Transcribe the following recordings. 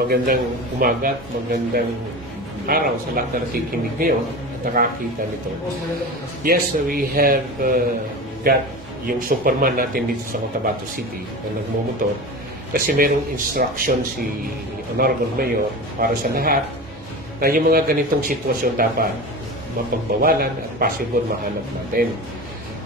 magandang umaga at magandang araw sa lahat na nakikinig ngayon at nakakita nito. Yes, we have got yung Superman natin dito sa Cotabato City na nagmumotor kasi mayroong instruction si Honorable Mayor para sa lahat na yung mga ganitong sitwasyon dapat mapagbawalan at possible mahanap natin.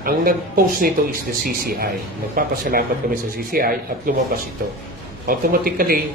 Ang nag-post nito is the CCI. Nagpapasalamat kami sa CCI at lumabas ito. Automatically,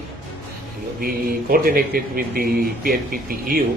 we coordinated with the PNP-TEU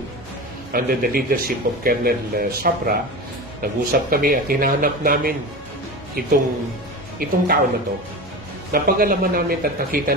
under the leadership of Colonel Sabra. Nag-usap kami at hinahanap namin itong tao na to. Napag-alaman namin at nakita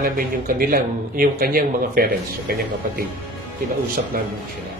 namin yung kanyang mga parents, yung kanyang kapatid. Kinausap namin sila.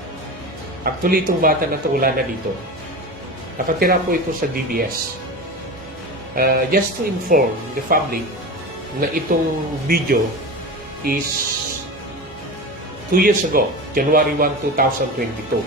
Actually, itong bata na ito, wala na dito. Nakatira po ito sa DBS. Just to inform the public na itong video is 2 years ago, January 1, 2022.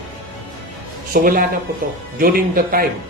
So wala na po ito. During the time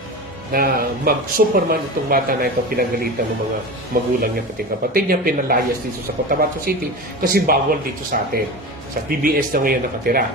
na mag-Superman itong bata na ito, pinagalitan ng mga magulang niya pati kapatid niya, pinalayas dito sa Cotabato City kasi bawal dito sa atin. Sa DBS na ngayon nakatira.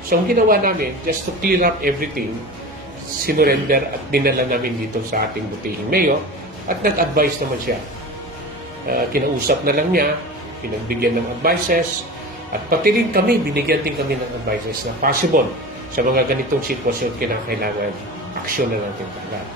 So ang ginawa namin, just to clear up everything, sinurrender at dinala namin dito sa ating butihing mayor at nag-advise naman siya. Kinausap na lang niya, pinagbigyan ng advices at pati rin kami, binigyan din kami ng advices na possible sa mga ganitong sitwasyon kinakailangan aksyon na natin agad.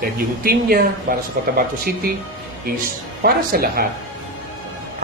Then yung team niya para sa Cotabato City is para sa lahat,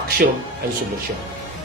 aksyon ang solusyon.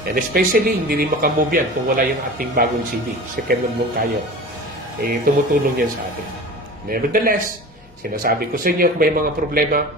And especially, hindi rin makamove yan kung wala yung ating bagong CD, si Colonel Moncayo. Tumutulong yan sa atin. Nevertheless, sinasabi ko sa inyo, kung may mga problema,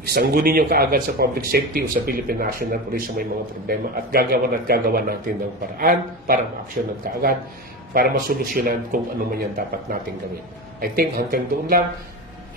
isanggunin nyo kaagad sa public safety o sa Philippine National Police kung may mga problema at gagawa natin ng paraan para ma-aksyonan kaagad, para masolusyonan kung ano man yan dapat natin gawin. I think hanggang doon lang.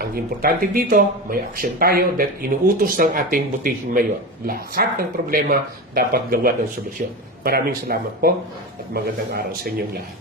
Ang importante dito, may action tayo dahil inuutos ng ating butihing mayor. Lahat ng problema dapat gawa ng solusyon. Maraming salamat po at magandang araw sa inyong lahat.